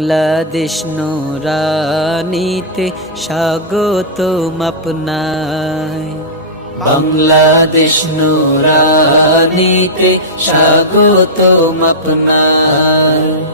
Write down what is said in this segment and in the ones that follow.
বাংলাদেশ নুরানিতে স্বাগতম আপনায়। বাংলাদেশ নুরানিতে স্বাগতম আপনায়।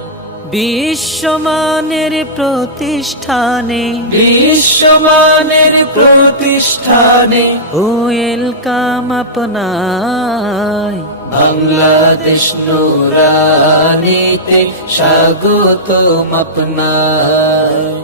বিশ্বমানের প্রতিষ্ঠানে, বিশ্বমানের প্রতিষ্ঠানে ওয়েলকাম আপনায়। বাংলাদেশ নুরানিতে স্বাগতম আপনায়।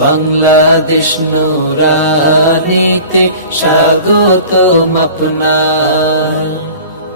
বাংলাদেশ নুরানিতে স্বাগতম আপনায়।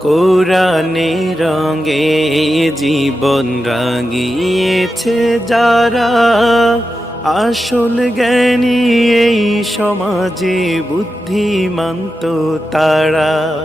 কোরআনের রঙে জীবন রাঙিয়েছে যারা, আসল জ্ঞানী এই সমাজে বুদ্ধিমান্ত তারা।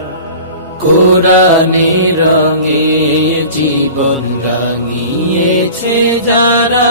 কোরআনের রঙে জীবন রাঙিয়েছে যারা,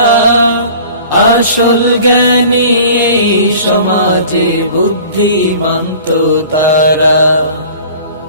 আসল জ্ঞানী এই সমাজে বুদ্ধিমান্ত তারা।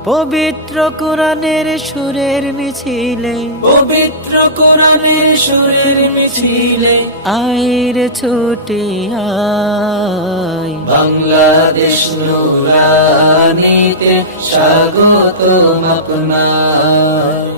পবিত্র কোরআনের সুরের মিছিলে, পবিত্র কোরআনের সুরের মিছিলে আয়ের ছুটে আয়। বাংলাদেশ নুরানিতে স্বাগতম আপনায়।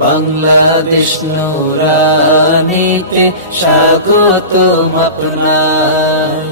বাংলাদেশ নুরানিতে স্বাগতম আপনায়।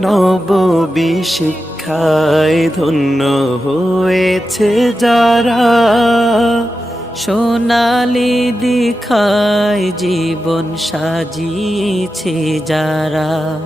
নববী শিক্ষায় ধন্য হয়েছে যারা, সোনালি দীক্ষায় জীবন সাজিয়েছে যারা।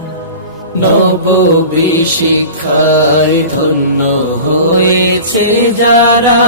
নববী শিক্ষায় ধন্য হয়েছে যারা,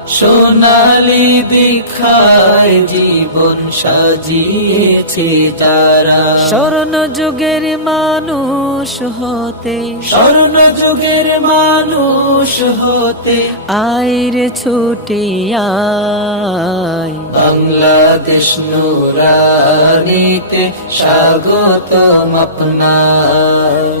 সোনালি দীক্ষায় জীবন সাজিয়েছে যারা। স্বর্ণ যুগের মানুষ হতে, স্বর্ণ যুগের মানুষ হতে আয়ের ছুটে আয়। বাংলাদেশ নুরানিতে স্বাগতম আপনায়।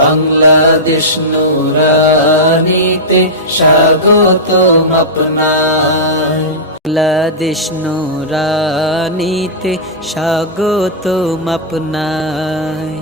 বাংলাদেশ নুরানিতে স্বাগতম আপনায়। বাংলাদেশ নুরানিতে স্বাগতম আপনায়।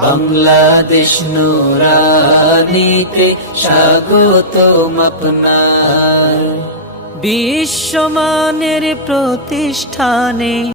বাংলাদেশ নুরানিতে স্বাগতম আপনায়। বিশ্বমানের প্রতিষ্ঠানে